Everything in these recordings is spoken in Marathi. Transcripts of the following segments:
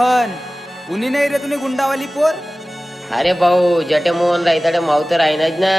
मोहन कुणी नाही रे तुम्ही गुंडावाली पोर. अरे भाऊ जटे मोहन रायताडे माव तर आहे ना.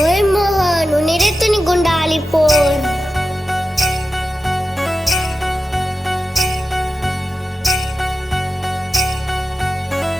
ओय मोहन उन्ही रे तुम्ही गुंडा आली पोर.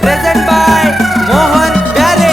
प्रेझेंट बाय मोहन प्यारे.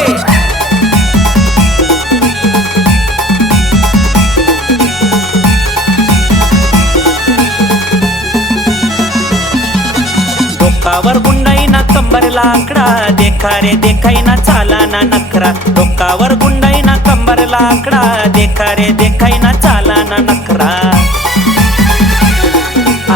डोकावर गुंडाईना कंबरला आकडा, देखा रे देखाईना चालाना नखरा. डोकावर गुंडाईना कंबरला आकडा, देखा रे देखाईना चालाना नखरा.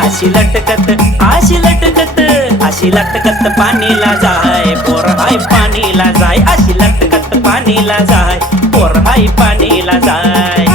आशी लटकत आशी लटकत अशी लटकत पाणीला जाय पोर हाय पाणीला जाय. अशी लटकत पाणीला जाय पोर हाय पाणीला जाय.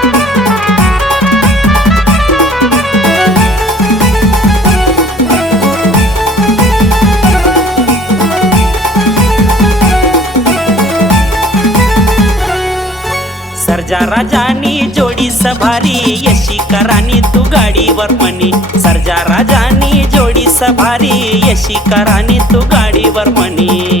सर्जा राजानी जोडी सभारी, यशी करानी तू गाडीवर म्हणी. सर्जा राजानी जोडी सभारी, यशी करानी तू गाडीवर म्हणी.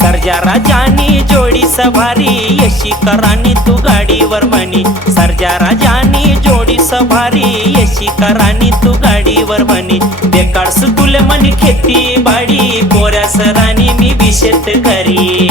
सर्जा राजानी जोडी सभारी, यशी करानी तू गाडीवर म्हणी. सर्जा राजानी जोडी सभारी, यशी करानी तू गाडीवर म्हणी. बेकार सुतुले म्हणी खेती बाडी, पोऱ्या सरानी मी बिशेत घरी.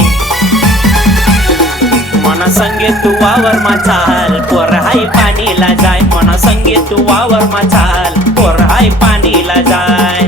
मना संगे तू वावर मा चाल पोर हाय पाणीला जाय. मना संगे तू वावर मा चाल पोर हाय पाणीला जाय.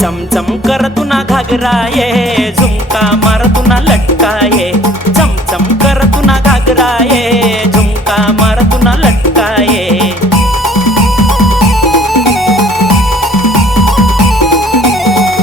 चमचम कर तुना घागरा ये, झुमका मार तुना लटका ये. चमचम कर तुना घागरा ये, झुमका मार तुना लटका ये.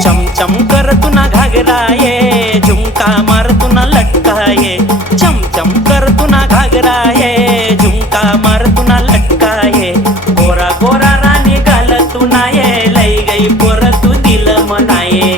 चमचम कर तुना घागरा ये, झुमका मार तुना लटका ये. चमचम कर तुना घागरा ये, झुमका मार तुना लटका ये. गोरा गोरा राणी गाल तुना ये, लई गई पोर तू दिल मनाये.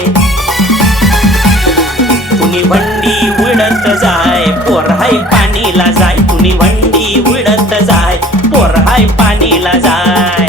कुणी वंडी उडत जाय पोर हाय पाणीला जाय. कुणी वंडी उडत जाय पोर हाय पाणीला जाय.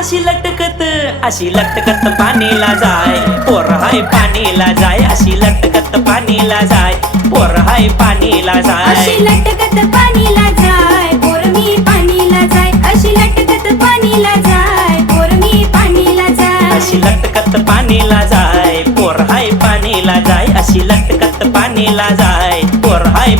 अशी लटकत अशी लटकत पाणीला जाय पोर हाय पाणीला जाय. अशी लटकत पाणीला जाय पोर हाय पाणीला जाय. अशी लटकत पाणीला जाय पोर मी पाणीला जाय. अशी लटकत पाणीला जाय पोर मी पाणीला जाय. अशी लटकत पाणीला जाय पोर हाय पाणीला जाय. अशी लटकत पाणीला जाय पोर हाय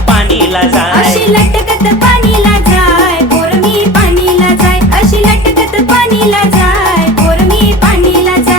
पाणीला जाय. अशी लटकत पाणीला जाय पोर मी पाणीला जाय. अशी लटकत पाणीला जाय पोर मी पाणीला जाय.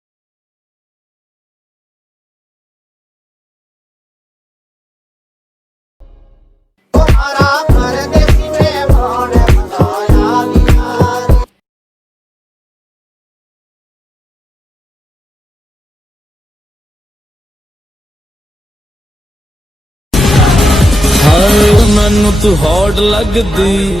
ਤੂੰ ਹੌਟ ਲੱਗਦੀ